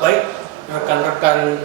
Baik, rekan-rekan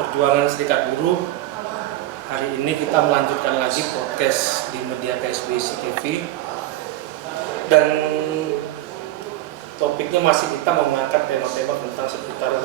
perjuangan Serikat Buruh, hari ini kita melanjutkan lagi podcast di media KSBC TV dan topiknya masih kita mengangkat tema-tema tentang seputar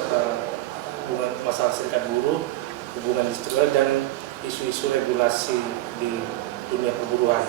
hubungan masalah Serikat Buruh, hubungan industrial dan isu-isu regulasi di dunia perburuan.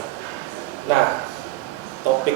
Nah, topik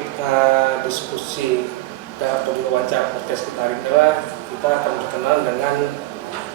diskusi atau diwawancara podcast kita hari ini adalah kita akan berkenalan dengan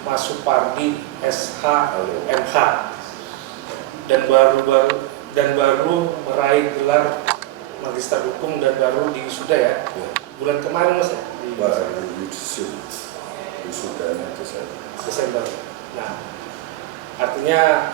Mas Supardi SH.MH dan baru meraih gelar Magister Hukum dan baru di wisuda ya. Bulan kemarin Mas ya? Baru wisudanya Desember. Nah, artinya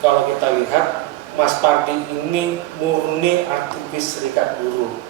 kalau kita lihat Mas Pardi ini murni aktivis Serikat Buruh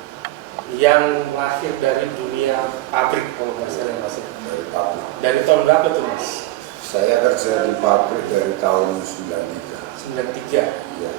yang lahir dari dunia pabrik kalau nggak salah Mas. Dari pabrik. Dari tahun berapa tuh Mas? Saya kerja di pabrik dari tahun 93. 93. Ya.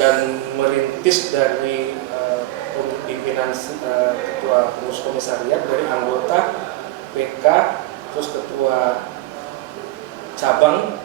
Dan merintis dari pimpinan ketua pengurus komisariat dari anggota PK terus ketua cabang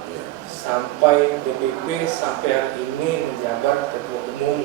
sampai DPP sampai hari ini menjabat ketua umum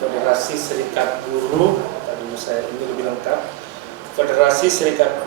Federasi Serikat Buruh. Tadi saya ini lebih lengkap. Federasi Serikat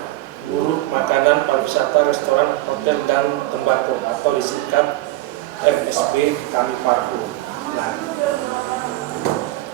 Buruh Makanan, Pariwisata, Restoran, Hotel dan Tembakau atau disingkat FSB Kami Parku. Nah,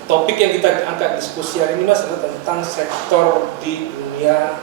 topik yang kita angkat diskusi hari ini Mas adalah tentang sektor di dunia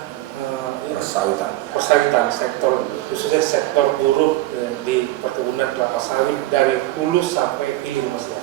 persawitan, sektor khususnya sektor buruh di perkebunan kelapa sawit dari hulu sampai hilir Mas ya.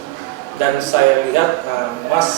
Dan saya lihat Mas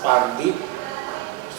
Pardi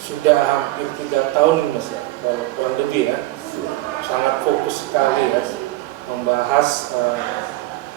sudah hampir 3 tahun Mas ya, kurang lebih ya, sangat fokus sekali ya membahas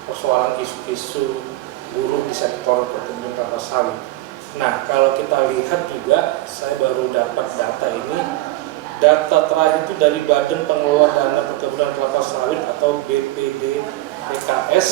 persoalan isu-isu buruh di sektor perkebunan kelapa sawit. Nah, kalau kita lihat juga, saya baru dapat data ini. Data terakhir itu dari Badan Pengelola Dana Perkebunan Kelapa Sawit atau BPDPKS.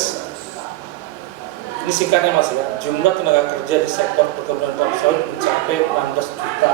Ini singkatnya Mas ya. Jumlah tenaga kerja di sektor perkebunan kelapa sawit mencapai 16 juta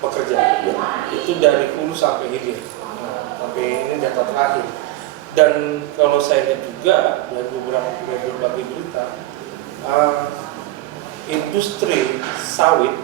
pekerja. Itu dari hulu sampai hilir. Nah, sampai ini data terakhir. Dan kalau saya lihat juga dari berbagai berita, industri sawit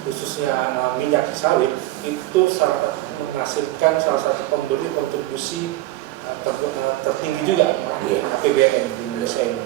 khususnya minyak sawit itu menghasilkan salah satu pemberi kontribusi tertinggi juga APBN di Indonesia ini.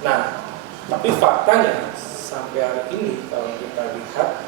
Nah, tapi faktanya sampai hari ini kalau kita lihat,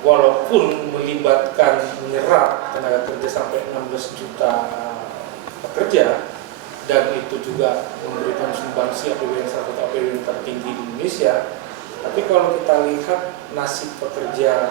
walaupun melibatkan menyerap tenaga kerja sampai 16 juta pekerja dan itu juga memberikan sumbangsi APBN salah satu APBN tertinggi di Indonesia, tapi kalau kita lihat nasib pekerja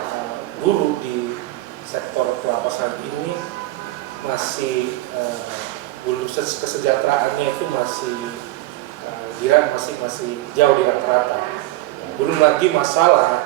buruh di sektor kelapa sawit ini masih kesejahteraannya itu masih masih jauh di rata-rata. Belum lagi masalah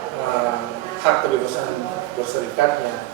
hak kebebasan berserikatnya.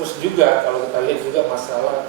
Terus juga kalau kita lihat juga masalah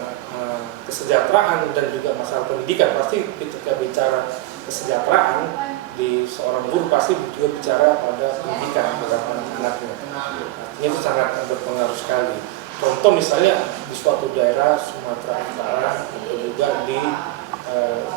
kesejahteraan dan juga masalah pendidikan. Pasti ketika bicara kesejahteraan di seorang buruh pasti juga bicara pada pendidikan pada anak-anaknya. Artinya itu sangat berpengaruh sekali. Contoh misalnya di suatu daerah Sumatera Utara atau juga di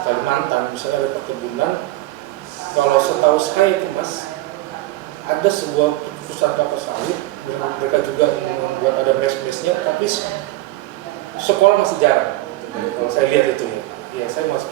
Kalimantan misalnya ada perkebunan. Kalau setahu saya itu Mas, ada sebuah perusahaan kelapa sawit, mereka juga membuat ada mes-mesnya, tapi sekolah masih jarang. Kalau saya lihat itu ya saya masih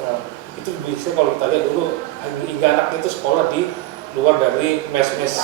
itu bisa kalau kita lihat dulu hingga anak itu sekolah di luar dari mes-mes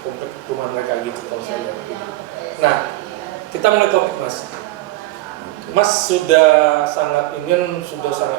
komplek rumah mereka gitu kalau saya lihat. Nah, kita mulai topik Mas. Mas sudah sangat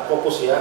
fokus ya.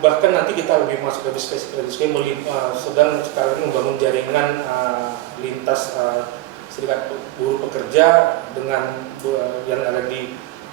Bahkan nanti kita lebih masuk lebih spesifik sedang sekarang ini membangun jaringan lintas serikat buruh pekerja dengan yang ada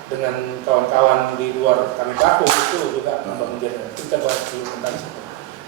dengan kawan-kawan di luar Kami Parku itu juga membangun jaringan. Kita bahas dulu tentang itu.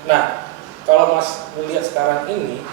Nah, kalau Mas melihat sekarang ini,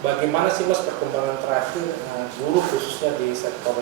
bagaimana sih Mas perkembangan terakhir buruh khususnya di sektor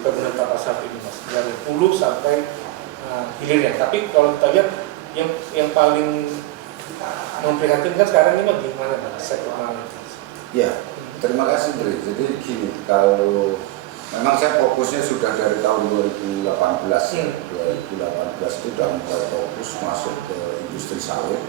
perkebunan kelapa sawit ini Mas, dari hulu sampai hilirnya. Tapi kalau kita lihat yang paling memprihatinkan sekarang ini bagaimana sektor mana? Ya, terima kasih Bri. Jadi gini, kalau Memang saya fokusnya sudah dari tahun 2018 ya. 2018 itu sudah mulai fokus masuk ke industri sawit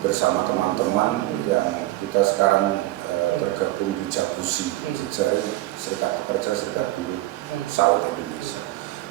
bersama teman-teman yang kita sekarang tergabung di Jabusi, jejaring Serikat Pekerja Serikat Buruh Sawit Indonesia.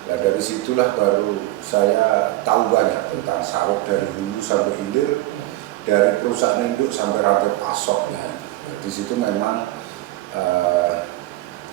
Nah dari situlah baru saya tahu banyak tentang sawit dari hulu sampai hilir, dari perusahaan induk sampai rantai pasoknya. Di situ memang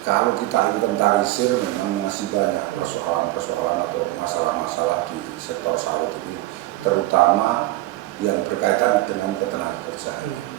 kalau kita inventarisir memang masih banyak persoalan-persoalan atau masalah-masalah di sektor sawit ini, terutama yang berkaitan dengan ketenagakerjaan.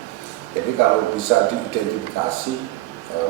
Jadi kalau bisa diidentifikasi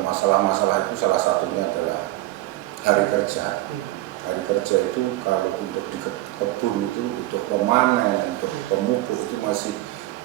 masalah-masalah itu salah satunya adalah hari kerja. Hari kerja itu kalau untuk di kebun itu, untuk pemanen, untuk pemupuk itu masih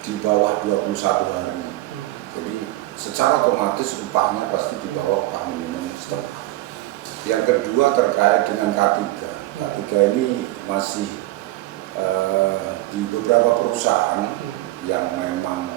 di bawah 21 hari. Jadi secara otomatis upahnya pasti di bawah upah minimum setempat. Yang kedua terkait dengan K3. K3 ini masih di beberapa perusahaan yang memang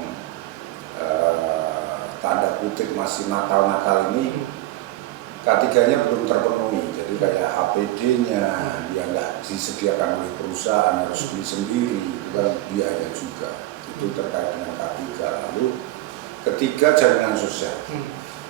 tanda kutip masih nakal-nakal ini, K3-nya belum terpenuhi. Jadi kayak APD-nya yang nggak disediakan oleh perusahaan, harus beli sendiri, itu kan biaya juga. Itu terkait dengan K3. Lalu ketiga, jaminan sosial.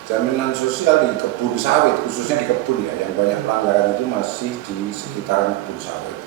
Jaminan sosial di kebun sawit, khususnya di kebun ya, yang banyak pelanggaran itu masih di sekitaran kebun sawit.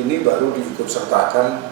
Ini baru diikut sertakan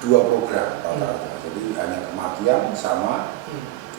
2 program rata-rata. Jadi hanya kematian sama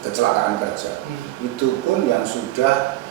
kecelakaan kerja. Itu pun yang sudah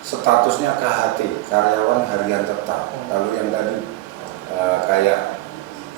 statusnya KHT, karyawan harian tetap. Kalau yang tadi kayak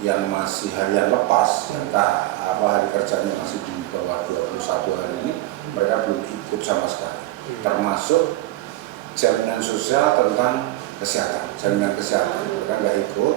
yang masih harian lepas, hari kerjanya masih di bawah 21 hari ini, mereka belum ikut sama sekali. Termasuk jaminan sosial tentang kesehatan, jaminan kesehatan mereka nggak ikut.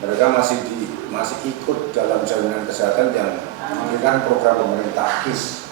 Mereka masih ikut dalam jaminan kesehatan yang diberikan program pemerintah KIS,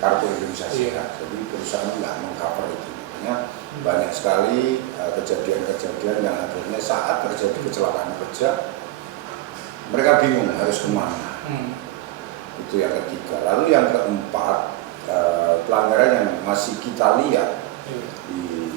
Kartu Indonesia Sehat. Jadi perusahaan nggak mengcover itu. Makanya banyak sekali kejadian-kejadian yang akhirnya saat terjadi kecelakaan kerja, mereka bingung harus kemana. Itu yang ketiga. Lalu yang keempat, pelanggaran yang masih kita lihat di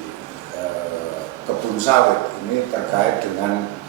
kebun sawit ini terkait dengan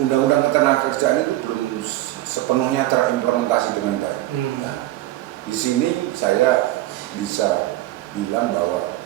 Undang-Undang Ketenagakerjaan itu belum sepenuhnya terimplementasi dengan baik. Nah, di sini saya bisa bilang bahwa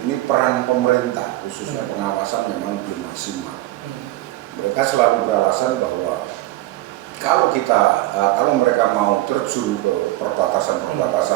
ini peran pemerintah, khususnya pengawasan memang belum maksimal. Mereka selalu beralasan bahwa kalau mereka mau terjun ke perbatasan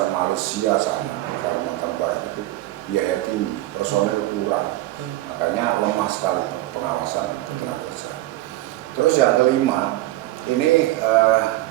Malaysia sana, Kalimantan Barat itu biaya tinggi, personel kurang, makanya lemah sekali pengawasan ketenagakerjaan. Terus yang kelima, ini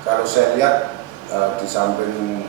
kalau saya lihat di samping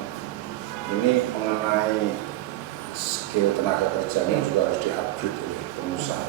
ini mengenai skill tenaga kerjanya juga harus di-upgrade oleh pengusaha.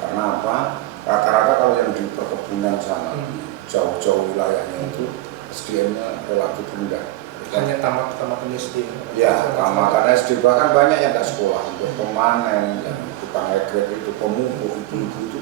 Karena apa? Rata-rata kalau yang di perkebunan sana, jauh-jauh wilayahnya itu SDM-nya relatif rendah. Hanya tamat SD. Ya, tamatan SD, bahkan banyak yang nggak sekolah, untuk pemanen, yang tukang egrek itu, pemupuk itu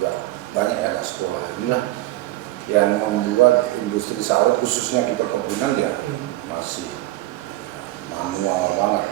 nggak banyak yang nggak sekolah. Inilah yang membuat industri sawit khususnya di perkebunan ya masih manual banget,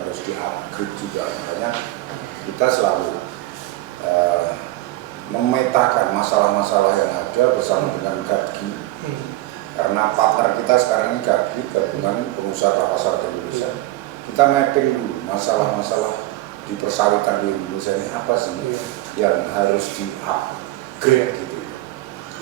harus di-upgrade juga. Makanya kita selalu memetakan masalah-masalah yang ada bersama dengan GAPGI. Karena partner kita sekarang ini GAPGI, Gabungan Pengusaha Kelapa Sawit Indonesia. Kita mapping dulu masalah-masalah di persawitan di Indonesia ini apa sih yang harus di-upgrade gitu.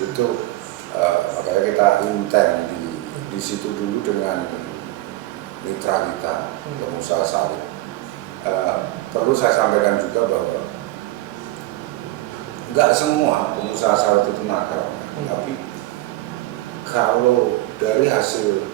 Itu makanya kita intent di situ dulu dengan mitra kita, pengusaha sawit. Perlu saya sampaikan juga bahwa nggak semua pengusaha sawit itu nakal, tapi kalau dari hasil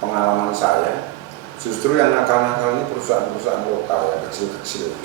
pengalaman saya, justru yang nakal-nakal ini perusahaan-perusahaan lokal yang kecil-kecil.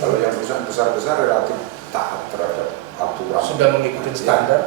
Kalau yang perusahaan besar-besar relatif taat terhadap aturan. Sudah mengikuti standar.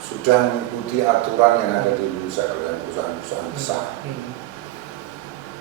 Sudah mengikuti aturan yang ada di Indonesia dengan perusahaan-perusahaan besar.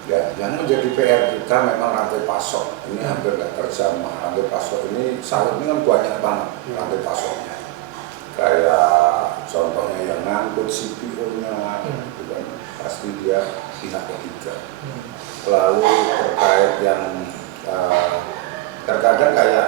Ya, yang menjadi PR kita memang rantai pasok. Ini hampir nggak terjamah. Rantai pasok ini sawit ini kan banyak banget rantai pasoknya. Kayak contohnya yang ngangkut CPO-nya, itu kan pasti dia pihak ketiga. lalu terkait yang terkadang kayak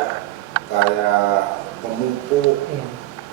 pemupuk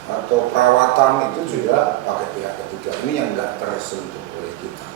atau perawatan itu juga pakai pihak ketiga. Ini yang nggak tersentuh oleh kita.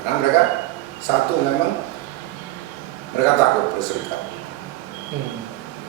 Karena mereka satu memang mereka takut berserikat.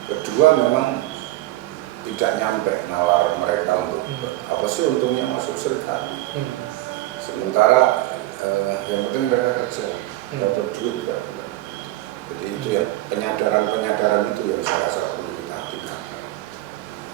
Kedua memang tidak nyampe nalar mereka untuk apa sih untungnya masuk serikat. Sementara yang penting mereka kerja, dapat duit. Jadi itu ya penyadaran itu yang saya rasa perlu kita tingkatkan.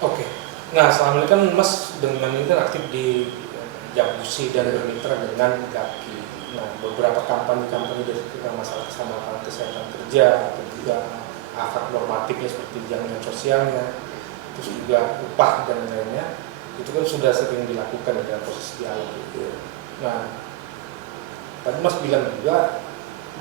Oke. Nah, selama ini kan Mas dengan ini kan aktif di Jakbusi dan bermitra dengan GAPKI. Nah, beberapa kampanye dari masalah keselamatan kesehatan kerja atau juga hak normatifnya seperti jaminan sosialnya, terus juga upah dan lainnya, itu kan sudah sering dilakukan dalam proses dialog. Nah, tadi Mas bilang juga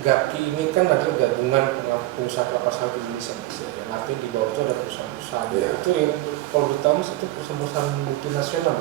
GAPKI ini kan adalah gabungan pengusaha kelapa sawit Indonesia, yang artinya di bawah itu ada perusahaan-perusahaan. Itu yang kalau ditambah itu perusahaan multinasional.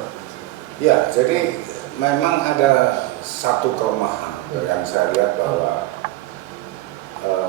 Ya, jadi memang ada satu kelemahan yang saya lihat bahwa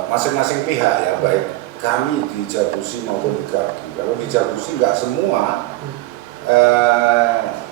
masing-masing pihak ya, baik kami di Jakbusi maupun di GAPKI. Kalau di Jakbusi nggak semua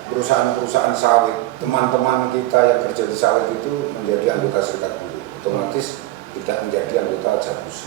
perusahaan-perusahaan sawit, teman-teman kita yang kerja di sawit itu menjadi anggota serikat buruh, otomatis tidak menjadi anggota Jakbusi.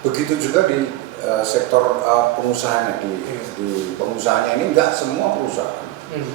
Begitu juga di sektor pengusahanya, di pengusahanya ini nggak semua perusahaan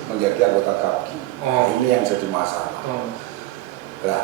menjadi anggota GAPKI. Ini yang jadi masalah. Nah,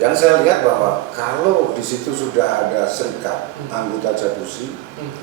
yang saya lihat bahwa kalau di situ sudah ada serikat anggota Jakbusi,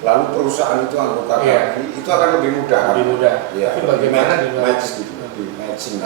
lalu perusahaan itu anggota GAPKI, itu akan lebih mudah. Lebih mudah. Ya, tapi bagaimana di matching.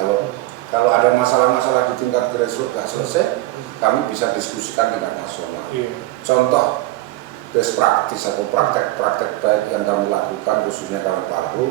Kalau ada masalah-masalah di tingkat grassroots nggak selesai, kami bisa diskusikan tingkat nasional. Contoh best practice atau praktek-praktek baik yang kami lakukan, khususnya kami Parbo,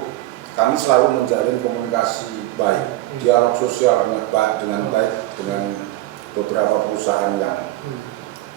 kami selalu menjalin komunikasi baik, dialog sosial dengan baik dengan beberapa perusahaan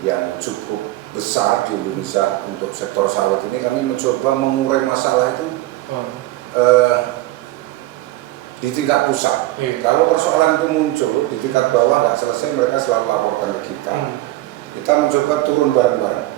yang cukup besar di Indonesia untuk sektor sawit ini. Kami mencoba mengurai masalah itu di tingkat pusat. Kalau persoalan itu muncul di tingkat bawah nggak selesai, mereka selalu laporkan ke kita. Kita mencoba turun bareng-bareng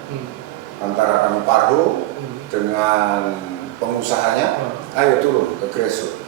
antara kami Parbo dengan pengusahanya, ayo turun ke grassroots,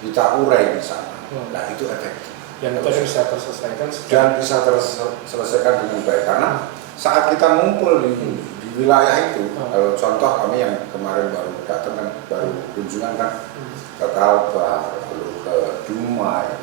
kita urai di sana. Nah, itu efektif. Dan itu bisa terselesaikan dan bisa terselesaikan dengan baik, karena saat kita ngumpul di wilayah itu, kalau contoh kami yang kemarin baru datang kan, baru kunjungan kan ke Kalbar, lalu ke Dumai,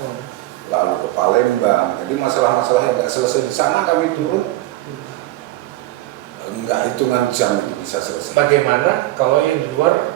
lalu ke Palembang. Jadi masalah-masalah yang nggak selesai di sana kami turun, nggak hitungan jam itu bisa selesai. Bagaimana kalau yang di luar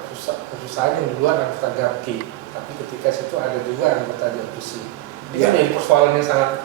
perusahaan yang di luar anggota GAPKI, tapi ketika situ ada juga anggota Jakbusi? Ini kan jadi persoalan yang sangat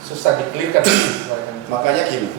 susah dikelirkan. Makanya gini,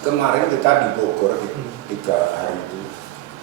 kemarin kita di Bogor 3 hari itu,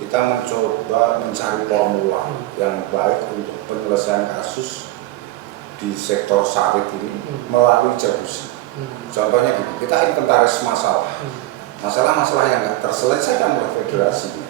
kita mencoba mencari formula yang baik untuk penyelesaian kasus di sektor sawit ini melalui Jakbusi. Contohnya gini, kita inventaris masalah-masalah yang nggak terselesaikan oleh federasi.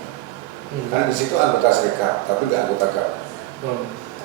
Kan di situ anggota serikat, tapi nggak anggota GAPKI.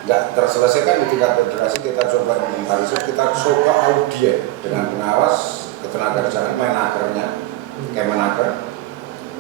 Nggak terselesaikan di tingkat federasi, kita coba inventarisir, kita coba audien dengan pengawas ketenagakerjaan, menakernya, Kemenaker,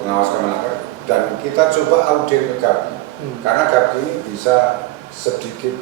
pengawas Kemenaker, dan kita coba audien ke GAPKI. Karena GAPKI ini bisa sedikit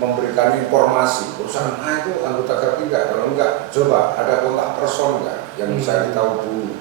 memberikan informasi, perusahaan A itu anggota GAPKI enggak, kalau enggak, coba ada kontak person enggak yang bisa kita hubungi.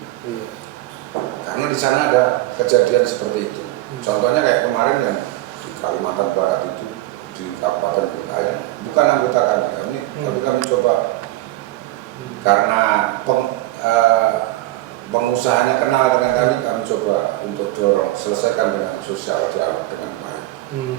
Karena di sana ada kejadian seperti itu. Contohnya kayak kemarin yang di Kalimantan Barat itu, di Kabupaten Bengkayang, bukan anggota kami, tapi kami coba karena pengusahanya kenal dengan kami coba untuk dorong, selesaikan dengan sosial dialog dengan baik.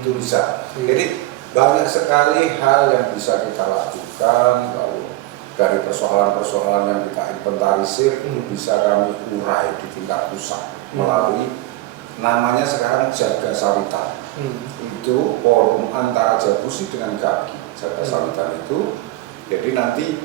Itu bisa. Jadi banyak sekali hal yang bisa kita lakukan, lalu dari persoalan-persoalan yang kita inventarisir itu bisa kami urai di tingkat pusat melalui namanya sekarang Jaga Sawitan. Itu forum antara Jakbusi dengan GAPKI. Jaga Sawitan itu, jadi nanti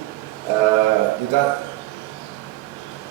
kita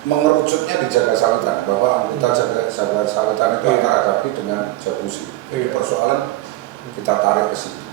mengerucutnya di Jaga Sawitan, bahwa anggota Jaga Sawitan itu antara GAPKI dengan Jakbusi. Jadi persoalan kita tarik ke situ.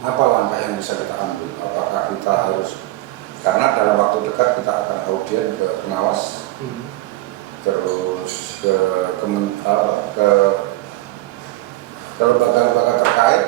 Apa langkah yang bisa kita ambil? Apakah kita harus karena dalam waktu dekat kita akan audien ke pengawas, terus ke lembaga-lembaga terkait,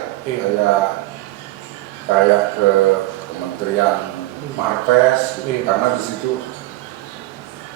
kayak ke Kementerian Marves, karena di situ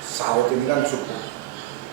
sawit ini kan cukup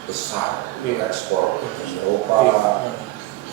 besar, ekspor ke Eropa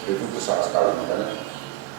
itu besar sekali, makanya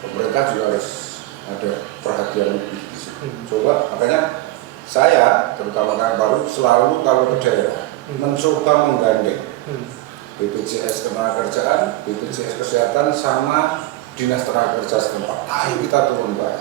pemerintah juga harus ada perhatian lebih di situ. Coba makanya saya terutama yang baru selalu kalau ke daerah mencoba menggandeng BPJS Ketenagakerjaan, BPJS Kesehatan sama Dinas Tenaga Kerja setempat. Ayo kita turun Pak.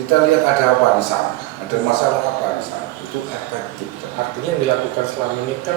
Kita lihat ada apa di sana, ada masalah apa di sana. Itu efektif. Artinya yang dilakukan selama ini kan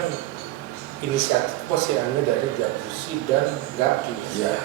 inisiatif posisinya dari Jabusi dan Gaki. Ya.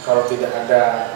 Kalau tidak ada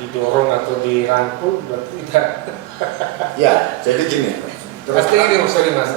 didorong atau dirangkul berarti tidak. Ya, jadi gini. Pasti ini sorry mas.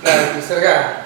Nah, misalkan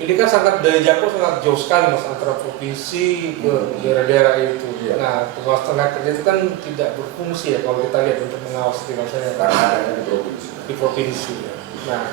ini kan sangat dari Jakarta sangat jauh sekali mas antara provinsi ke daerah-daerah itu. Ya. Nah, pengawas tenaga kerja itu kan tidak berfungsi ya kalau kita lihat untuk mengawasi misalnya karena adanya di provinsi. Di provinsi. Nah,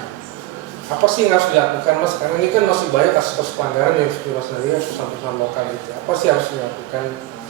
apa sih yang harus dilakukan mas? Karena ini kan masih banyak kasus-kasus pelanggaran yang seperti mas Nadia perusahaan-perusahaan lokal itu. Apa sih harus dilakukan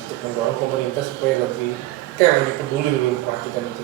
untuk mendorong pemerintah supaya lebih care, lebih peduli, lebih memperhatikan itu?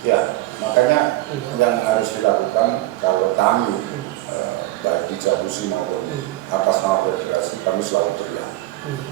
Ya, makanya yang harus dilakukan kalau kami baik di Jabusi maupun atas nama federasi kami selalu teriak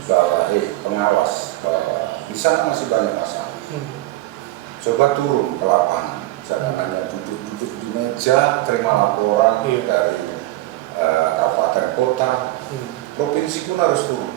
bahwa pengawas bahwa di sana masih banyak masalah. Coba turun ke lapangan, jangan hanya duduk-duduk di meja terima laporan dari kabupaten kota, provinsi pun harus turun.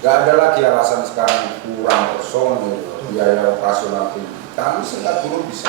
Gak ada lagi alasan sekarang kurang personil, biaya operasional tinggi. Kami sehingga dulu bisa.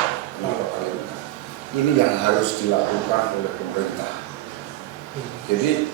Ini yang harus dilakukan oleh pemerintah. Jadi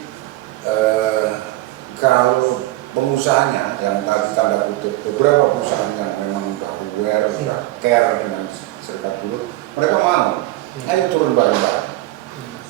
kalau pengusahanya yang tadi tanda kutip beberapa perusahaan yang memang sudah aware, sudah care dengan serikat buruh, mereka mau. Ayo turun bareng-bareng.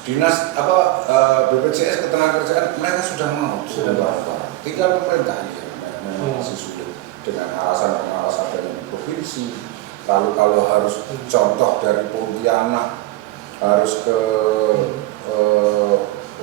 Dinas BPJS Ketenagakerjaan mereka sudah mau turun bareng-bareng. Tinggal pemerintah ini memang masih sulit dengan alasan pengawasan dari provinsi. Lalu kalau harus contoh dari Pontianak harus ke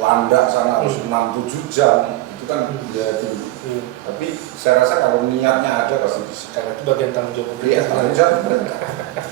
Landak sana harus 6-7 jam, itu kan biaya tinggi. Tapi saya rasa kalau niatnya ada pasti bisa. Karena itu bagian tanggung jawab pemerintah. Iya, tanggung jawab pemerintah.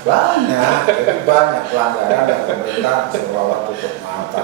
Banyak, jadi banyak pelanggaran yang pemerintah seolah tutup mata.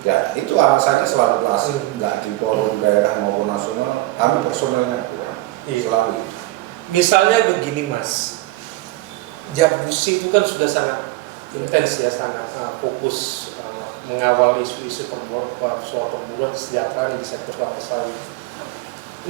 Ya, itu alasannya selalu klasik, nggak di forum daerah maupun nasional, kami personelnya kurang, selalu. Misalnya begini mas, Jabusi itu kan sudah sangat intens ya, sangat fokus mengawal isu-isu soal perburuan kesejahteraan di sektor kelapa sawit.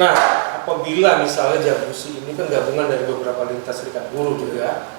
Nah, apabila misalnya Jabusi ini kan gabungan dari beberapa lintas serikat buruh juga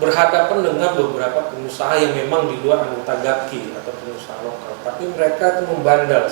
berhadapan dengan beberapa pengusaha yang memang di luar anggota GAPKI atau pengusaha lokal, tapi mereka itu membandel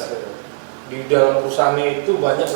di dalam perusahaannya itu banyak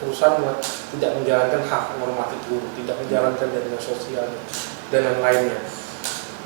perusahaan tidak menjalankan hak normatif buruh, tidak menjalankan jaminan sosial dan lain-lainnya.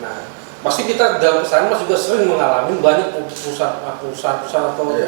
Nah, pasti kita dalam perusahaan mas juga sering mengalami banyak perusahaan atau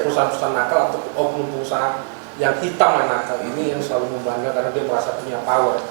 perusahaan nakal atau oknum perusahaan yang hitam dan nakal ini yang selalu membangga karena dia merasa punya power.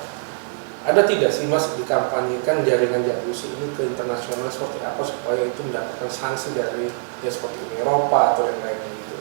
Ada tidak sih mas dikampanyekan jaringan Jabusi ini ke internasional seperti apa supaya itu mendapatkan sanksi dari ya seperti Uni Eropa atau yang lainnya gitu?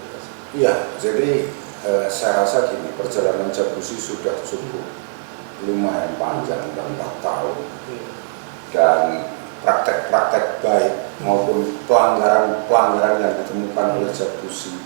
Iya, jadi saya rasa gini, perjalanan Jabusi sudah cukup lumayan panjang, 4 tahun, dan praktek-praktek baik maupun pelanggaran yang ditemukan oleh Jabusi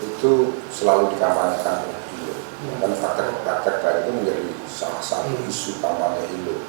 itu selalu dikampanyekan oleh ILO. Dan praktek-praktek baik itu menjadi salah satu isu kampanye ILO.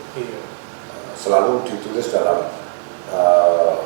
Selalu ditulis dalam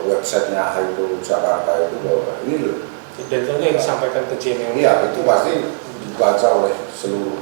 websitenya ILO Jakarta itu bahwa ini loh. Dan itu yang disampaikan ke JNL. Iya, itu pasti dibaca oleh seluruh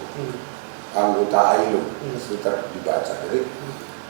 anggota ILO, sekitar dibaca. Jadi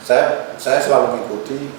saya selalu mengikuti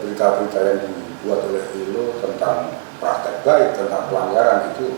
berita-berita yang dibuat oleh ILO tentang praktek baik, tentang pelanggaran itu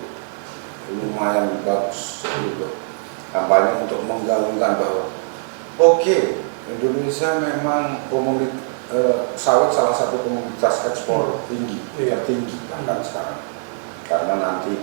lumayan bagus. Kampanye untuk menggaungkan bahwa Indonesia memang sawit salah satu komoditas ekspor tertinggi bahkan sekarang. Karena nanti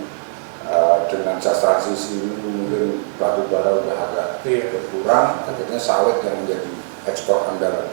dengan just transisi ini mungkin batu bara udah agak berkurang, akhirnya sawit yang menjadi ekspor anggaran.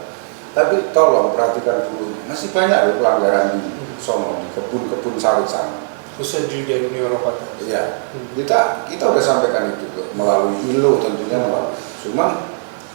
Tapi tolong perhatikan dulu, masih banyak loh pelanggaran di sono, di kebun-kebun sawit sana. Khususnya di Uni Eropa. Iya, kita udah sampaikan itu melalui ILO tentunya melalui. Cuman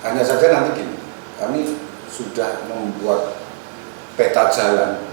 hanya saja nanti gini, kami sudah membuat peta jalan,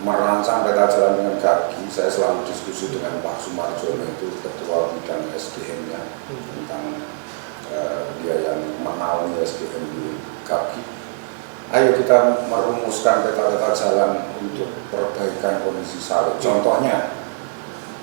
merancang peta jalan dengan GAPKI. Saya selalu diskusi dengan Pak Sumarjono, itu ketua bidang SDM-nya, tentang dia yang menaungi SDM di GAPKI. Ayo kita merumuskan peta-peta jalan untuk perbaikan kondisi sawit. Contohnya,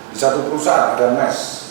di satu perusahaan ada mes,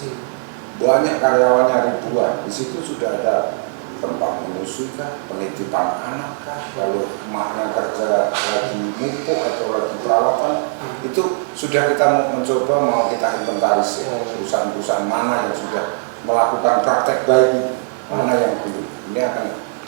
banyak karyawannya ribuan. Di situ sudah ada tempat menyusui kah, penitipan anak kah, lalu emaknya kerja lagi mupuk atau lagi perawatan. Itu sudah kita mau kita inventaris ya, perusahaan-perusahaan mana yang sudah melakukan praktek baik ini, mana yang belum. Ini akan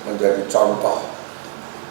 menjadi contoh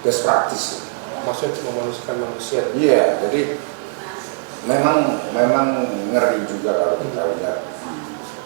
best practice. Maksudnya memanusiakan manusia. Iya, jadi memang ngeri juga kalau kita lihat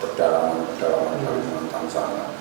pedalaman Kalimantan sana.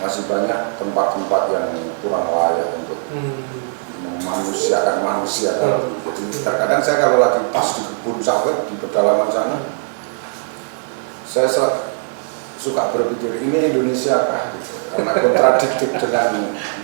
Masih banyak tempat-tempat yang kurang layak untuk memanusiakan manusia. Jadi terkadang saya kalau lagi pas di kebun sawit di pedalaman sana, saya suka berpikir ini Indonesia kah? Gitu. Karena kontradiktif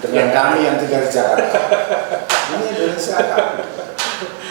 dengan kami yang tinggal di Jakarta. Ini Indonesia kah?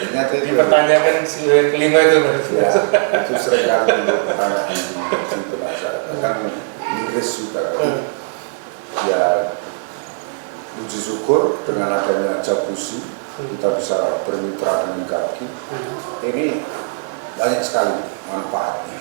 Ternyata itu dipertanyakan si kelima itu. Ya, itu seringkali untuk pertanyaan di bahasa. Kan Inggris juga. Ya, puji syukur dengan adanya Jabusi kita bisa bermitra dengan GAPKI. Ini banyak sekali manfaatnya.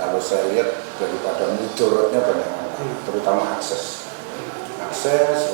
Kalau saya lihat daripada mudaratnya banyak manfaat, terutama akses,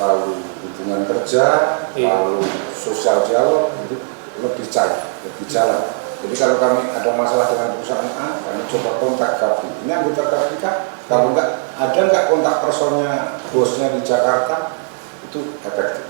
lalu hubungan kerja, lalu sosial dialog itu lebih cair, lebih jalan. Jadi kalau kami ada masalah dengan perusahaan A, kami coba kontak GAPKI. Ini anggota GAPKI kah? Kalau enggak, ada enggak kontak personnya, bosnya di Jakarta? Itu efektif.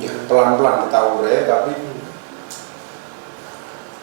Ya, pelan-pelan kita urai, tapi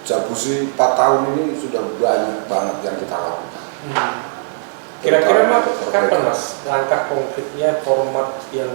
Jabusi 4 tahun ini sudah banyak banget yang kita lakukan. Kira-kira kapan Mas langkah konkretnya, format yang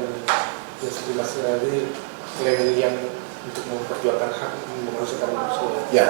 seperti Mas tadi yang untuk memperjuangkan hak memanusiakan manusia? Ya,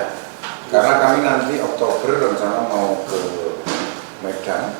karena kami nanti Oktober rencana mau ke Medan,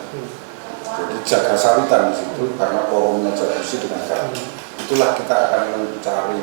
jadi jaga sawitan di situ karena forumnya Jabusi dengan kami. Itulah kita akan mencari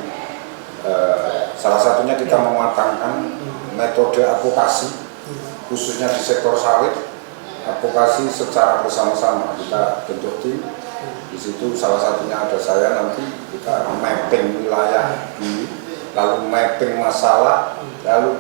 salah satunya kita mematangkan metode advokasi khususnya di sektor sawit, advokasi secara bersama-sama. Kita bentuk tim di situ, salah satunya ada saya, nanti kita mapping wilayah ini, lalu mapping masalah, lalu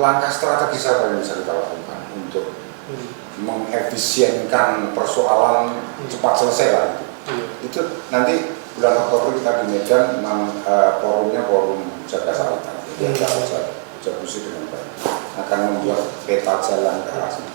langkah strategis apa yang bisa kita lakukan untuk mengefisienkan persoalan cepat selesai lah itu nanti bulan Oktober kita di Medan, forumnya forum jaga sawitan. Jadi Jabusi dengan baik akan membuat peta jalan ke arah sana.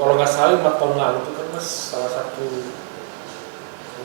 Kalau nggak salah 5 tahun lalu itu kan Mas salah satu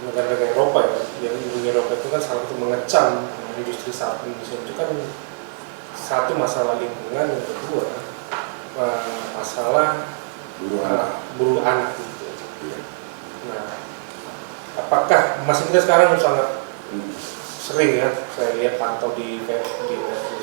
negara-negara Eropa ya, yang di Uni Eropa itu kan salah satu mengecam industri sawit Indonesia itu kan satu masalah lingkungan, yang kedua masalah buruh anak gitu. Nah, apakah Mas ini sekarang sangat sering ya saya lihat pantau di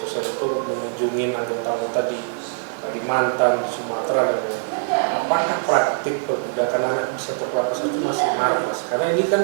sosial itu mengunjungi anggota-anggota di Kalimantan, di Sumatera dan apakah praktik perbudakan anak di sektor kelapa sawit itu masih marak Mas? Karena ini kan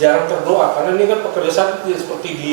jarang terdoa, karena ini kan pekerja sawit seperti di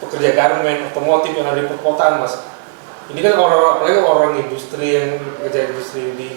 pekerja garmen, otomotif yang ada di perkotaan Mas. Ini kan apalagi orang industri yang bekerja industri di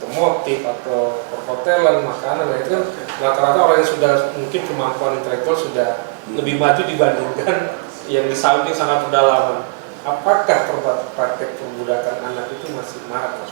otomotif atau perhotelan, makanan, nah itu kan rata-rata orang yang sudah mungkin kemampuan intelektual sudah lebih maju dibandingkan yang di sawit yang sangat pedalaman. Apakah praktek perbudakan anak itu masih marak Mas?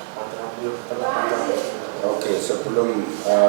Oke, sebelum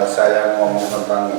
saya ngomong tentang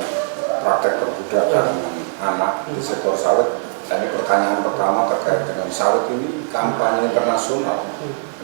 praktek perbudakan anak di sektor sawit, tadi pertanyaan pertama terkait dengan sawit ini, kampanye internasional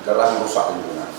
adalah merusak lingkungan.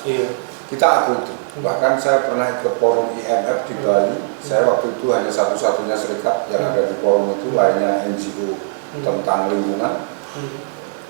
Kita akui itu. Bahkan saya pernah ke forum IMF di Bali. Saya waktu itu hanya satu-satunya serikat yang ada di forum itu, lainnya NGO tentang lingkungan.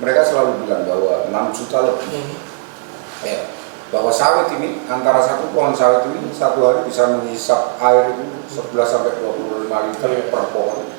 Mereka selalu bilang bahwa 6 juta lebih bahwa sawit ini, antara satu pohon sawit ini satu hari bisa menghisap air itu 11 sampai 25 liter per pohon.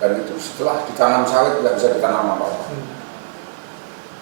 Dan itu setelah ditanam sawit nggak bisa ditanam apa-apa.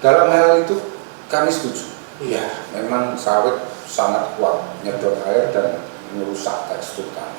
Dalam hal itu kami setuju. Iya. Memang sawit sangat kuat nyedot air dan merusak tekstur tanah.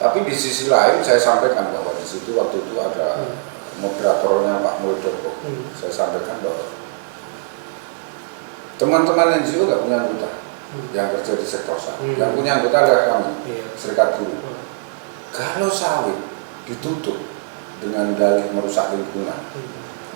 Tapi di sisi lain saya sampaikan bahwa di situ waktu itu ada moderatornya Pak Muldoko. Saya sampaikan bahwa teman-teman NGO nggak punya anggota yang kerja di sektor sawit. Yang punya anggota adalah kami, Serikat Buruh. Kalau sawit ditutup dengan dalih merusak lingkungan,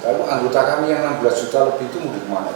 lalu anggota kami yang 16 juta lebih itu mau kemana?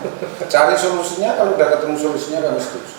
Cari solusinya, kalau udah ketemu solusinya kami setuju.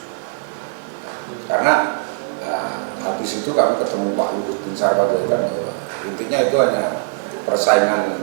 Karena habis itu kami ketemu Pak Luhut bin Sarpanjaitan, intinya itu hanya persaingan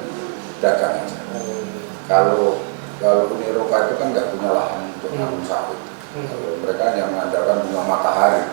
dagang aja. Kalau Uni Eropa itu kan nggak punya lahan untuk menanam sawit. Kalau mereka hanya mengandalkan bunga matahari.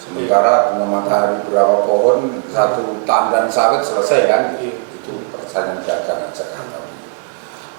Sementara bunga matahari berapa pohon, satu tandan sawit selesai kan? Itu persaingan dagang aja kan.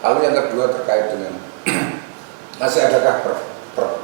Lalu yang kedua terkait dengan masih adakah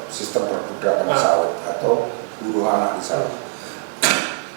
sistem perbudakan sawit atau buruh anak di sawit?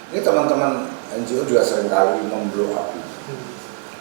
Ini teman-teman NGO juga seringkali memblow up.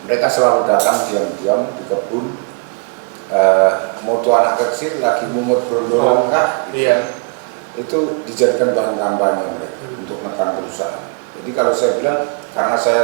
Mereka selalu datang diam-diam di kebun, moto anak kecil lagi mungut berondong kah? Iya. Itu dijadikan bahan kampanye mereka untuk menekan perusahaan. Jadi kalau saya bilang, karena saya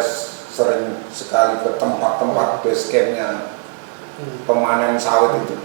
sering sekali ke tempat-tempat base campnya pemanen sawit itu,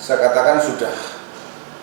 saya katakan sudah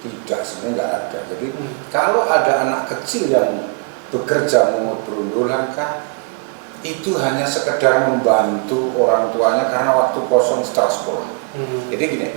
tidak, sebenarnya nggak ada. Jadi kalau ada anak kecil yang bekerja mungut berundulan kah, itu hanya sekedar membantu orang tuanya karena waktu kosong setelah sekolah. Jadi gini,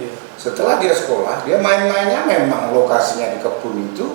setelah dia sekolah, dia main-mainnya memang lokasinya di kebun itu,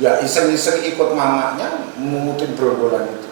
ya iseng-iseng ikut mamanya mengutin beronggolan itu,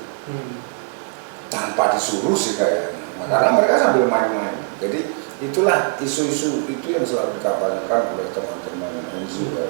tanpa disuruh sih kayaknya, karena mereka sambil main-main. Jadi itulah isu-isu itu yang selalu dikampanyekan oleh teman-teman NGO.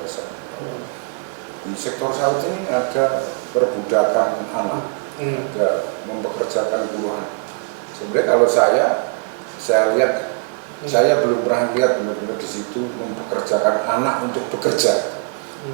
Di sektor sawit ini ada perbudakan anak, ada mempekerjakan puluhan. Sebenarnya kalau saya lihat, saya belum pernah lihat benar-benar di situ mempekerjakan anak untuk bekerja,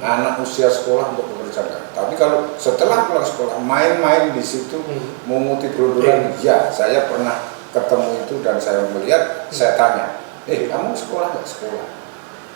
anak usia sekolah untuk bekerja. Tapi kalau setelah pulang sekolah main-main di situ, memunguti berundulan, ya saya pernah ketemu itu dan saya melihat, saya tanya, kamu sekolah nggak? Sekolah.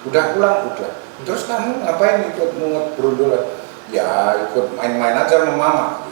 Udah pulang? Udah. Terus kamu ngapain ikut mungut berundulan? Ya ikut main-main aja sama mama.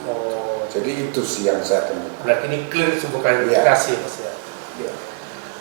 Jadi itu sih yang saya temukan. Berarti ini clear sebuah klarifikasi, Mas ya.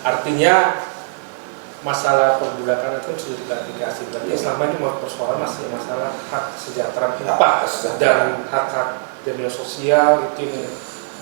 Artinya masalah perbudakan itu sudah diklarifikasi. Berarti selama ini persoalan masih masalah hak sejahtera upah dan hak-hak jaminan sosial itu ini.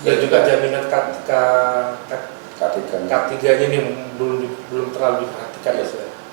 Dan juga jaminan K3-nya ini belum terlalu diperhatikan ya.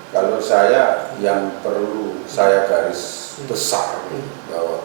Kalau saya yang perlu saya garis besar bahwa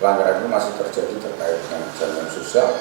pelanggaran itu masih terjadi terkait dengan jaminan sosial,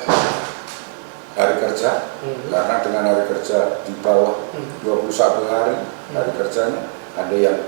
hari kerja, karena dengan hari kerja di bawah 21 hari hari kerjanya, ada yang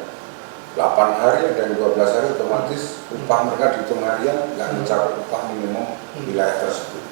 8 hari, ada yang 12 hari, otomatis upah mereka dihitung harian nggak mencapai upah minimum wilayah tersebut.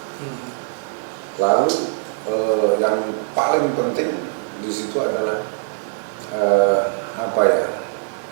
Lalu yang paling penting di situ adalah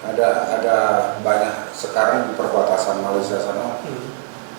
ada banyak sekarang di perbatasan Malaysia sana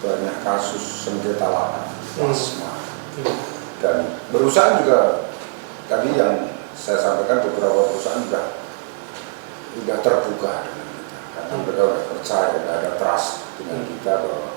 banyak kasus sengketa lahan, plasma, dan perusahaan juga tadi yang saya sampaikan beberapa perusahaan sudah terbuka dengan kita karena mereka sudah percaya, sudah ada trust dengan kita bahwa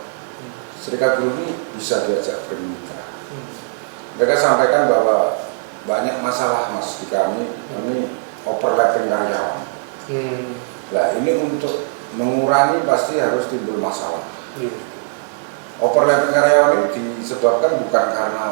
Serikat Buruh ini bisa diajak bermitra. Mereka sampaikan bahwa banyak masalah Mas di kami overlapping karyawan. Nah ini untuk mengurangi pasti harus timbul masalah. Overlapping karyawan ini disebabkan bukan karena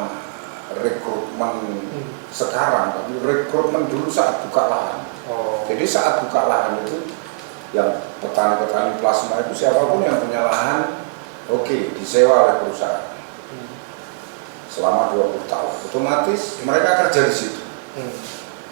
rekrutmen sekarang, tapi rekrutmen dulu saat buka lahan. Jadi saat buka lahan itu yang petani-petani plasma itu siapapun yang punya lahan, oke, disewa oleh perusahaan selama 20 tahun. Otomatis mereka kerja di situ.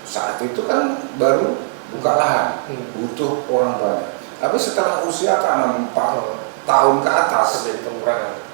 Saat itu kan baru buka lahan, butuh orang banyak. Tapi setelah usia tanam 4 tahun ke atas,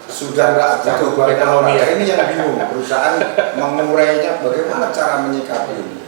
sudah nggak butuh banyak orang. Ini yang bingung, perusahaan mengurainya, bagaimana cara menyikapi ini.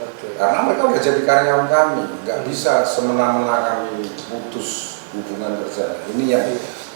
Oke. Karena mereka udah jadi karyawan kami, nggak bisa semena-mena kami putus hubungan kerja. Ini yang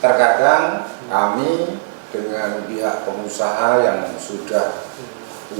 terkadang kami dengan pihak pengusaha yang sudah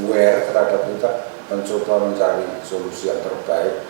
aware terhadap kita mencoba mencari solusi yang terbaik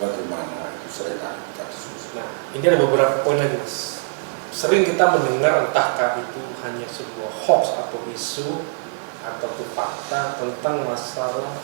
bagaimana itu seringkali kita diskusi. Nah, ini ada beberapa poin lagi, Mas. Sering kita mendengar entahkah itu hanya sebuah hoax atau isu atau fakta tentang masalah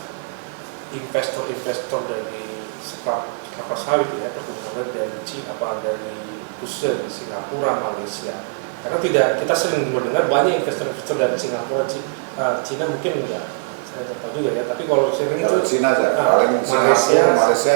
investor-investor dari kelapa sawit ya, perkebunan dari Cina, dari khususnya di Singapura, Malaysia. Karena kita sering mendengar banyak investor-investor dari Singapura, Cina mungkin enggak, saya tidak tahu juga ya. Tapi kalau sering Kalau itu Cina aja, paling Malaysia,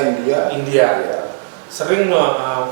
India. Ya. Sering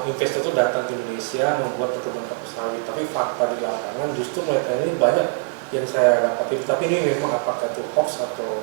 investor itu datang ke Indonesia membuat perkebunan kelapa sawit, tapi fakta di lapangan justru mereka ini banyak yang saya dapati. Tapi ini memang apakah itu hoax atau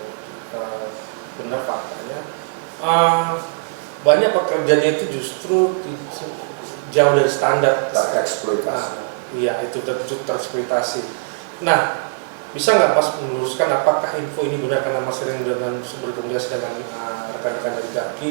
benar faktanya? Banyak pekerjaannya itu justru jauh dari standar. Tereksploitasi. Iya, itu tereksploitasi. Nah, bisa nggak Mas meluruskan apakah info ini benar, karena Mas sering berkomunikasi dengan rekan-rekan dari Gaki,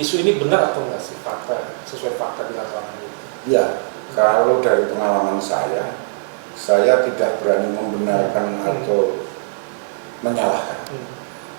isu ini benar atau enggak sih, fakta sesuai fakta di lapangan? Ya, kalau dari pengalaman saya tidak berani membenarkan atau menyalahkan.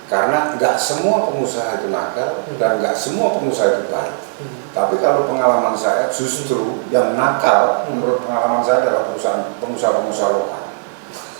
Karena nggak semua pengusaha itu nakal dan nggak semua pengusaha itu baik. Tapi kalau pengalaman saya justru yang nakal menurut pengalaman saya adalah pengusaha-pengusaha lokal.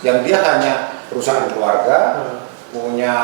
Yang dia hanya perusahaan keluarga, punya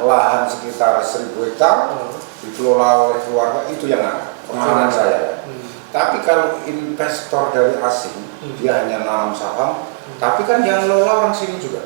lahan sekitar 1.000 hektar, dikelola oleh keluarga, itu yang nakal. Pengalaman saya. Tapi kalau investor dari asing, dia hanya nanam saham, tapi kan yang ngelola orang sini juga.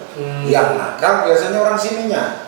Yang nakal biasanya orang sininya.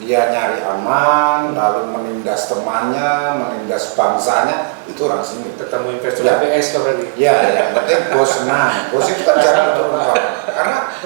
Dia nyari aman, lalu menindas temannya, menindas bangsanya, itu orang sini. Ketemu investor Ya. PS tadi. Ya, yang penting bos menang. Bos itu kan jarang terungkap. Karena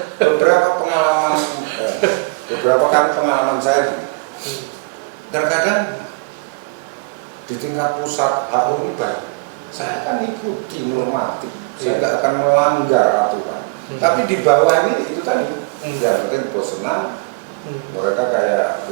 beberapa kali pengalaman saya, terkadang di tingkat pusat HO ini baik. Saya akan ikuti normatif, saya nggak akan melanggar aturan. Tapi di bawah ini itu tadi, yang penting bos senang. Mereka kayak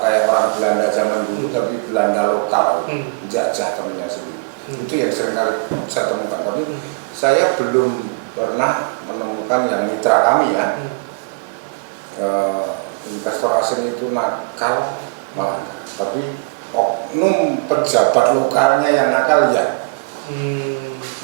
kayak orang Belanda zaman dulu, tapi Belanda lokal, jajah temennya sendiri. Itu yang seringkali saya temukan. Tapi saya belum pernah menemukan yang mitra kami ya, investor asing itu nakal malah. Tapi oknum pejabat lokalnya yang nakal ya.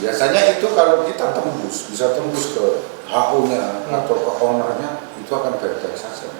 Biasanya itu kalau kita bisa tembus ke HO-nya atau ke owner-nya, itu akan baik-baik saja.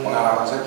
Pengalaman saya.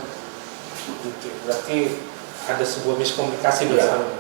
Berarti ada sebuah miskomunikasi bersama.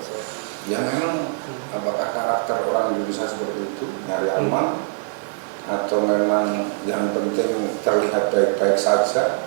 Ya memang apakah karakter orang Indonesia seperti itu, nyari aman, atau memang yang penting terlihat baik-baik saja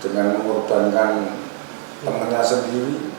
dengan mengorbankan temannya sendiri.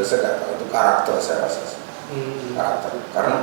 Saya nggak tahu, itu karakter saya rasa. Karakter, karena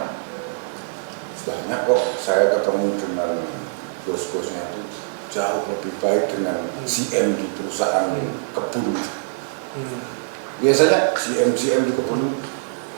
banyak kok saya ketemu dengan bos-bosnya itu jauh lebih baik dengan GM di perusahaan kebun. Biasanya GM di kebun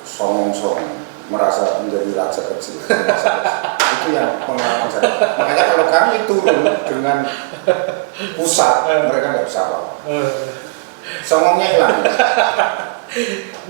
songong-songong, merasa menjadi raja kecil. Itu yang pengalaman saya. Makanya kalau kami turun dengan pusat, mereka nggak bisa apa-apa. Songongnya hilang.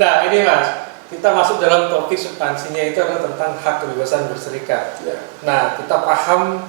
Nah ini Mas, kita masuk dalam topik substansinya, itu adalah tentang hak kebebasan berserikat. Ya. Nah kita paham,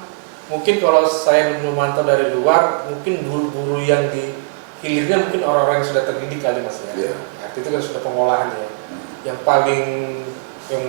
mungkin kalau saya memantau dari luar, mungkin buruh-buruh yang di hilirnya mungkin orang-orang yang sudah terdidik kali Mas ya. Ya. Artinya itu kan sudah pengolahan ya. Yang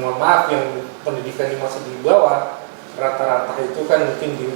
mohon maaf, yang pendidikannya masih di bawah, rata-rata itu kan mungkin di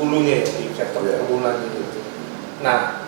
hulunya ya, di sektor perkebunan gitu. Nah,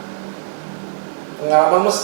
pengalaman Mas,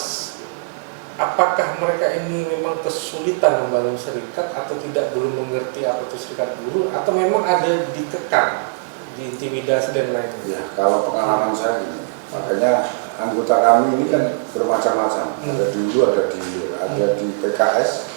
apakah mereka ini memang kesulitan membangun serikat atau tidak, belum mengerti apa itu serikat buruh, atau memang ada dikekang, diintimidasi dan lain-lain? Ya, kalau pengalaman saya ini, makanya anggota kami ini kan bermacam-macam. Ada dulu, ada di hilir, ada di PKS,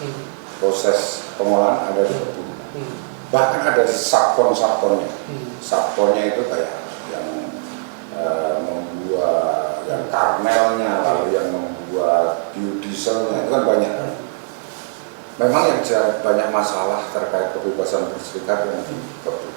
proses pengolahan, ada di kebun. Bahkan ada di sabkon-sabkonnya. Sabkonnya itu kayak yang membuat yang karmelnya, lalu yang membuat biodieselnya, itu kan banyak. Memang yang banyak masalah terkait kebebasan berserikat yang di kebun.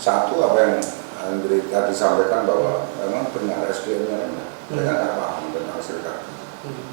Satu, apa yang Andre tadi sampaikan bahwa memang benar SDM-nya rendah. Mereka nggak paham tentang serikat.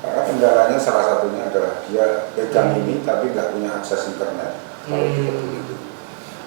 Karena kendalanya salah satunya adalah dia pegang ini tapi nggak punya akses internet kalau di kebun itu.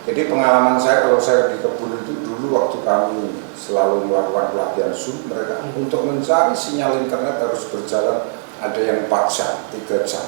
Jadi pengalaman saya kalau saya di kebun itu dulu waktu kami selalu melakukan pelatihan Zoom, mereka untuk mencari sinyal internet harus berjalan, ada yang 4 jam, 3 jam.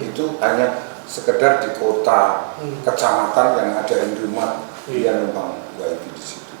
Itu hanya sekedar di kota, kecamatan yang ada Indomaret, dia numpang WiFi di situ.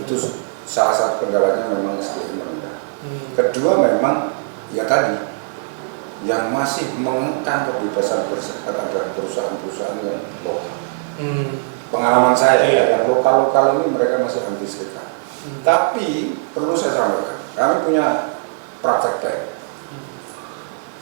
Itu salah satu kendalanya memang SDM rendah. Kedua memang ya tadi yang masih mengekang kebebasan berserikat adalah perusahaan-perusahaan yang lokal. Pengalaman saya yang lokal-lokal ini mereka masih anti serikat. Tapi perlu saya sampaikan, kami punya praktek baik.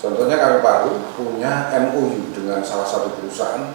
Contohnya kami baru punya MOU dengan salah satu perusahaan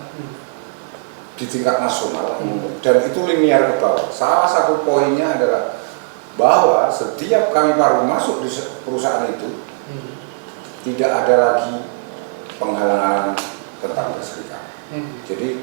di tingkat nasional dan itu linear ke bawah. Salah satu poinnya adalah bahwa setiap kami baru masuk di perusahaan itu tidak ada lagi penghalangan tentang berserikat. Jadi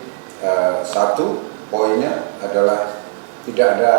satu poinnya adalah tidak ada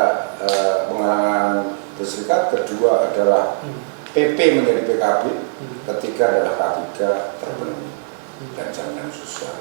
penghalangan berserikat. Kedua adalah PP menjadi PKB. Ketiga adalah K3 terpenuhi dan jaminan sosial.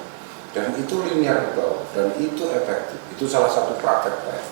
Dan itu linear ke bawah dan itu efektif. Itu salah satu praktek baik.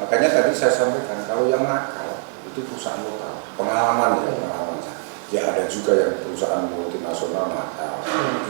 Makanya tadi saya sampaikan kalau yang nakal itu perusahaan lokal. Pengalaman saya. Ya ada juga yang perusahaan multinasional nakal.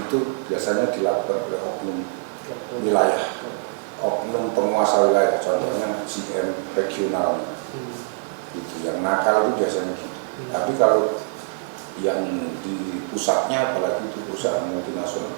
Itu biasanya dilakukan oleh oknum wilayah, oknum penguasa wilayah, contohnya GM regional. Itu yang nakal itu biasanya gitu. Tapi kalau yang di pusatnya, apalagi itu perusahaan multinasional,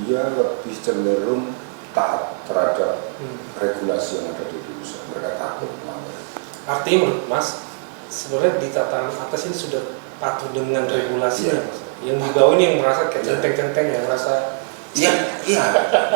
dia lebih cenderung taat terhadap regulasi yang ada di Indonesia. Mereka takut melanggar. Artinya menurut Mas, sebenarnya di tatanan atas ini sudah patuh dengan regulasinya, Mas. Yang di bawah ini yang merasa kayak centeng-centeng, yang merasa Iya,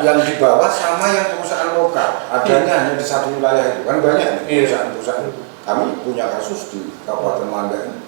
yang di bawah sama yang perusahaan lokal, adanya hanya di satu wilayah itu, kan banyak perusahaan-perusahaan. Kami punya kasus di Kabupaten Manda ini,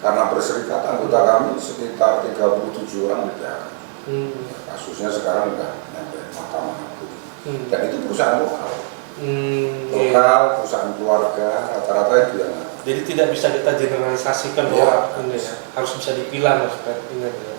karena berserikat anggota kami sekitar 37 orang di PHK. Kasusnya sekarang sudah sampai Mahkamah Agung. Dan itu perusahaan lokal. Lokal, perusahaan keluarga, rata-rata itu yang jadi tidak bisa kita generalisasikan bahwa ini harus bisa dipilah, maksudnya.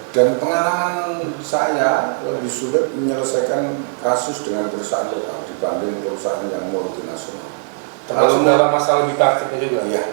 Dan pengalaman saya lebih sulit menyelesaikan kasus dengan perusahaan lokal dibanding perusahaan yang multinasional. Termasuk dalam masalah lebih praktiknya juga? Iya.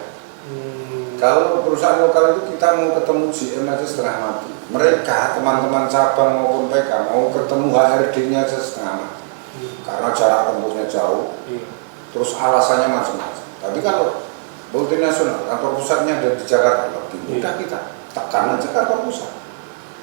Kalau perusahaan lokal itu kita mau ketemu GM aja setengah mati. Mereka, teman-teman cabang maupun PK, mau ketemu HRD-nya aja setengah mati. Karena jarak tempuhnya jauh, terus alasannya macam-macam. Tapi kalau multinasional, kantor pusatnya ada di Jakarta, lebih mudah kita tekan aja kantor pusat.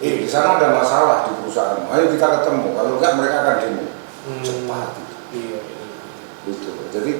Di sana ada masalah di perusahaan, ayo kita ketemu. Kalau enggak mereka akan demo. Cepat itu. Gitu. Jadi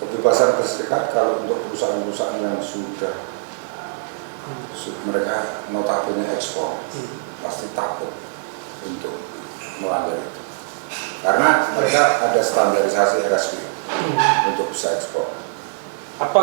kebebasan berserikat kalau untuk perusahaan-perusahaan yang sudah mereka notabene ekspor pasti takut untuk melanggar itu. Karena mereka ada standarisasi RSP untuk bisa ekspor. Apa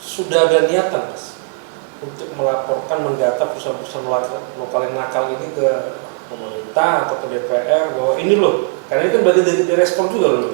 sudah ada niatan, Mas, untuk melaporkan mendata perusahaan-perusahaan lokal yang nakal ini ke pemerintah atau ke DPR bahwa ini loh, karena itu kan berarti dari ekspor juga loh.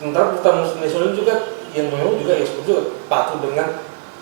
Sementara perusahaan multinasional juga yang memang juga ekspor juga patuh dengan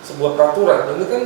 sebuah peraturan. Ini kan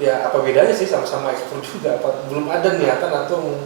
ya apa bedanya sih, sama-sama ekspor juga. Belum ada niatan atau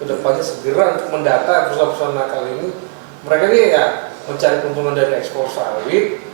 kedepannya segera untuk mendata perusahaan-perusahaan nakal ini. Mereka ini ya mencari keuntungan dari ekspor sawit,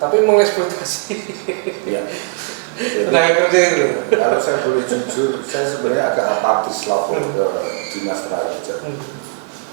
tapi mengeksploitasi. Tenaga kerja itu. Kalau saya boleh jujur, saya sebenarnya agak apatis lapor ke dinas tenaga kerja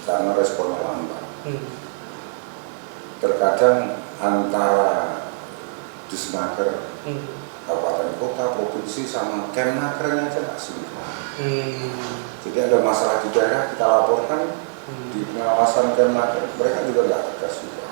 karena responnya lambat. Terkadang antara Disnaker, kabupaten kota, provinsi sama Kemnakernya aja nggak sinkron. Jadi ada masalah di daerah kita laporkan di pengawasan Kemnaker, mereka juga nggak tegas juga.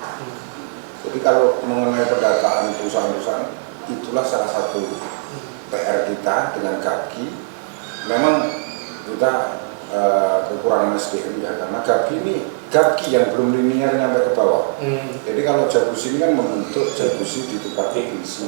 Jadi kalau mengenai pendataan perusahaan-perusahaan, itulah salah satu PR kita dengan GAPKI. Memang kita kekurangan SDM ya, karena GAPKI yang belum linear sampai ke bawah. Jadi kalau Jabusi ini kan membentuk Jabusi di tingkat provinsi.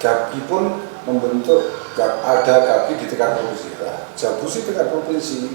GAPKI pun membentuk ada GAPKI di tingkat provinsi. Jabusi tingkat provinsi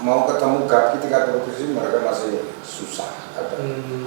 mau ketemu GAPKI tingkat provinsi mereka masih susah.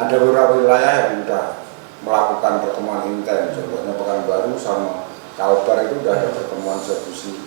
Ada beberapa wilayah yang sudah melakukan pertemuan intens. Contohnya Pekanbaru sama Kalbar itu udah ada pertemuan diskusi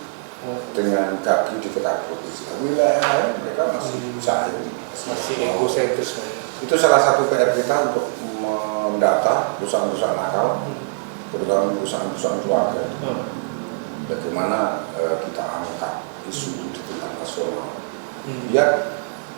dengan GAPI di tingkat provinsi. Wilayah lain mereka masih cair, masih egosentris. Itu salah satu PR kita untuk mendata perusahaan-perusahaan nakal, terutama perusahaan-perusahaan keluarga. Bagaimana kita angkat isu itu di tingkat nasional. Ya,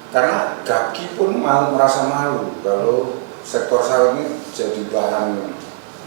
karena GAPI pun merasa malu kalau sektor sawit ini jadi bahan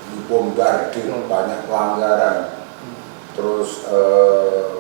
dibombardir, banyak pelanggaran, terus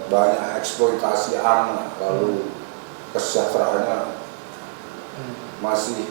banyak eksploitasi anak, lalu kesejahteraannya masih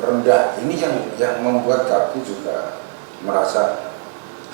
rendah. Ini yang membuat GAPI juga merasa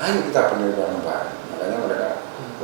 ayo kita benar bareng-bareng. Makanya mereka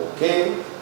oke,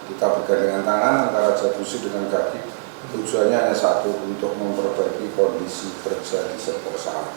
kita bergandengan tangan antara Jabusi dengan GAPI. Tujuannya hanya satu, untuk memperbaiki kondisi kerja di sektor sawit,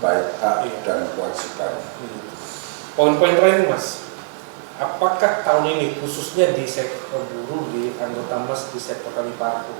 baik hak dan kewajiban. Poin-poin terakhir Mas, apakah tahun ini khususnya di sektor buruh, di anggota Mas di sektor kami Parku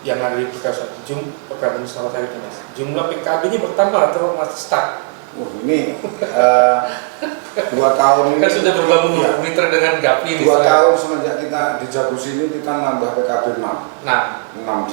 yang ada di perkabungan sawit Mas, jumlah PKB-nya bertambah atau masih stuck? Ini 2 tahun ini kan sudah bergabung mitra dengan GAPI 2 tahun semenjak kita di Jabusi ini kita nambah PKB 6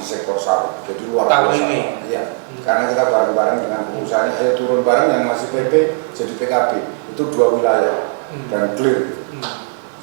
di sektor sawit, jadi luar biasa. Tahun ini? Iya, karena kita bareng-bareng dengan pengusahanya, ayo turun bareng, yang masih PP jadi PKB, itu 2 wilayah dan clear.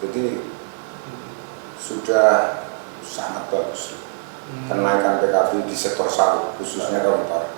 Jadi sudah sangat bagus kenaikan PKB di sektor sawit, khususnya Kabupaten.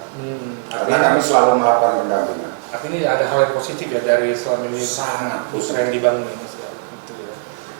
Karena kami selalu melakukan pendampingan. Artinya ada hal yang positif ya dari selama ini Sangat positif. yang dibangun ini. Gitu ya.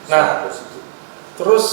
Nah, terus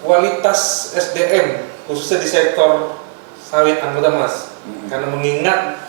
kualitas SDM khususnya di sektor sawit anggota Mas, karena mengingat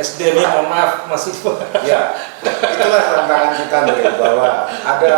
SDM-nya mohon maaf masih ya, itulah tantangan kita nih, bahwa ada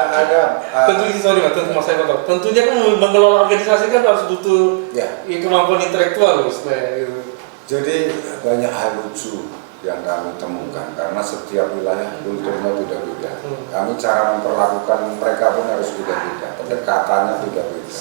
tentunya kan mengelola organisasi kan harus butuh kemampuan intelektual loh, gitu. Jadi banyak hal lucu yang kami temukan karena setiap wilayah kulturnya beda-beda. Kami cara memperlakukan mereka pun harus beda-beda, pendekatannya beda-beda.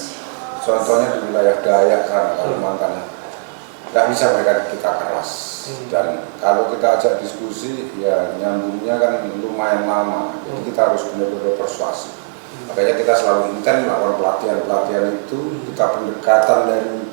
Contohnya di wilayah Dayak kan, Kalimantan, nggak bisa mereka kita keras. Dan kalau kita ajak diskusi, ya nyambungnya kan lumayan lama. Jadi kita harus benar-benar persuasif. Makanya kita selalu intens melakukan pelatihan itu, kita pendekatan dari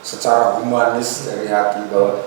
secara humanis dari hati, bahwa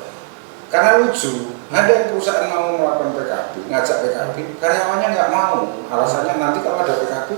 karena lucu, ada perusahaan mau melakukan PKB, ngajak PKB, karyawannya nggak mau, alasannya nanti kalau ada PKB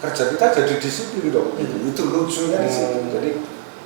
kerja kita jadi disiplin dong. Itu lucunya di situ. Jadi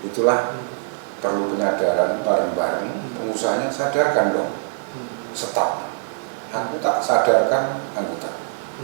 itulah perlu penyadaran bareng-bareng, pengusahanya sadarkan dong, stop. Aku tak sadarkan anggota.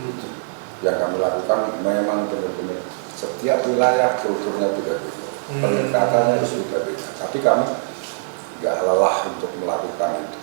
Itu yang kami lakukan, memang benar-benar setiap wilayah kulturnya beda-beda. Pendekatannya harus beda-beda, tapi kami nggak lelah untuk melakukan itu,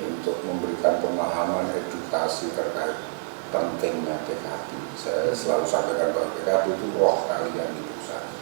untuk memberikan pemahaman edukasi terkait pentingnya PKB. Saya selalu sampaikan bahwa PKB itu roh kalian di perusahaan.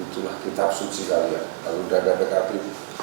Itulah kitab suci kalian. Kalau udah ada PKB,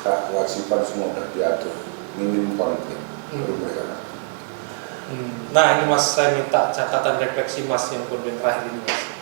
kewajiban semua sudah diatur, minim konflik. Nah ini Mas, saya minta catatan refleksi Mas yang kemudian terakhir ini Mas.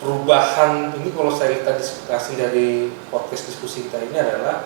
Perubahan ini kalau saya lihat diskusi dari podcast diskusi kita ini adalah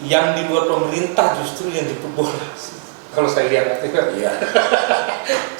yang di luar pemerintah justru yang diperbolehkan. Kalau saya lihat iya.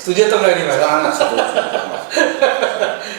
Setuju atau enggak ini Mas? Sangat setuju.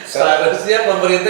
Seharusnya pemerintah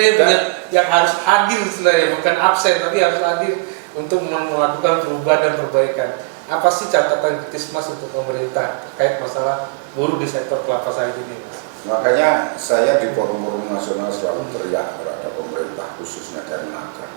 yang harus hadir sebenarnya, bukan absen, tapi harus hadir untuk melakukan perubahan dan perbaikan. Apa sih catatan kritis Mas untuk pemerintah terkait masalah buruh di sektor kelapa sawit ini Mas? Makanya saya di forum-forum nasional selalu teriak terhadap pemerintah, khususnya Kemenaker.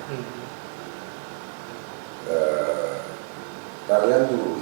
Kalian dulu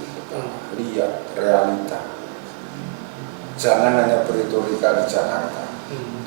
lihat realita. Jangan hanya berretorika di Jakarta.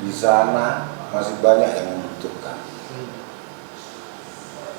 Di sana masih banyak yang membutuhkan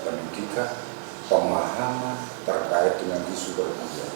pendidikan, pemahaman terkait dengan isu berbeda.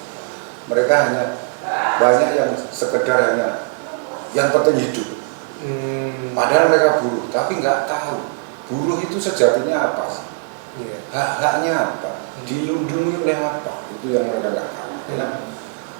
Mereka hanya banyak yang sekedar hanya yang penting hidup. Padahal mereka buruh, tapi nggak tahu buruh itu sejatinya apa sih? Hak-haknya apa? Dilindungi oleh apa? Itu yang mereka nggak tahu.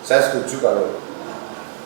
Saya setuju kalau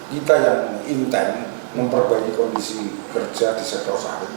kita yang intens memperbaiki kondisi kerja di sektor sawit.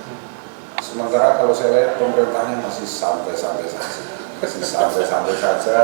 Sementara kalau saya lihat pemerintahnya masih santai-santai saja. masih santai-santai saja,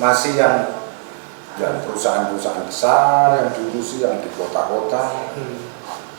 masih yang perusahaan-perusahaan besar yang diurusi yang di kota-kota.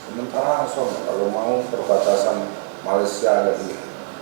Sementara kalau mau perbatasan Malaysia dari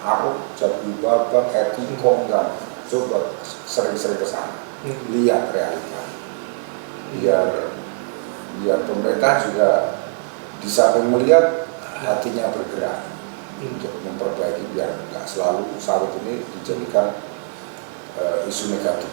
Aruk, Jabudebak, Etikong kan, coba sering-sering ke sana, lihat realita. Biar pemerintah juga di samping melihat hatinya bergerak untuk memperbaiki, biar nggak selalu sawit ini dijadikan isu negatif,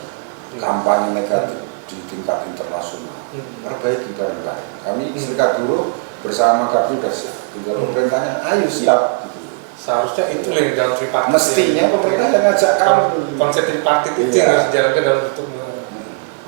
kampanye negatif di tingkat internasional. Perbaiki bareng-bareng. Kami Serikat Buruh bersama Gapi sudah siap. Tinggal pemerintahnya, ayo siap. Gitu. Seharusnya itu yang dalam tripartit. Mestinya pemerintah yang ngajak kami. Konsep tripartit itu yang harus dijalankan dalam untuk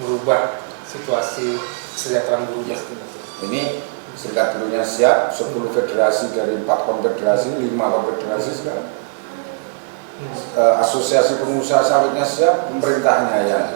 merubah situasi kesejahteraan buruh. Ini Serikat Buruhnya siap, 10 federasi dari 4 konfederasi, 5 konfederasi sekarang. Asosiasi pengusaha sawitnya siap, pemerintahnya yang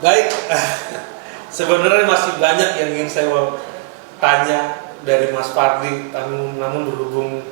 baik. Sebenarnya masih banyak yang ingin saya tanya dari Mas Fardi, namun berhubung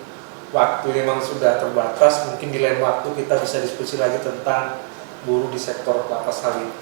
waktu memang sudah terbatas, mungkin di lain waktu kita bisa diskusi lagi tentang buruh di sektor kelapa sawit.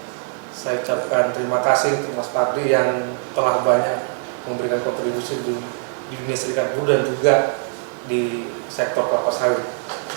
Saya ucapkan terima kasih untuk Mas Fardi yang telah banyak memberikan kontribusi di dunia serikat buruh dan juga di sektor kelapa sawit.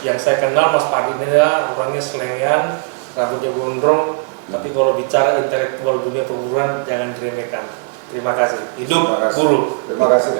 Yang saya kenal Mas Fardi ini adalah orangnya selengean, rambutnya gondrong, tapi kalau bicara intelektual dunia perburuan jangan diremehkan. Terima kasih. Hidup buruh. Terima kasih.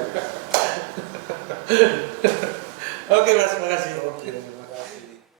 Oke Mas, terima kasih.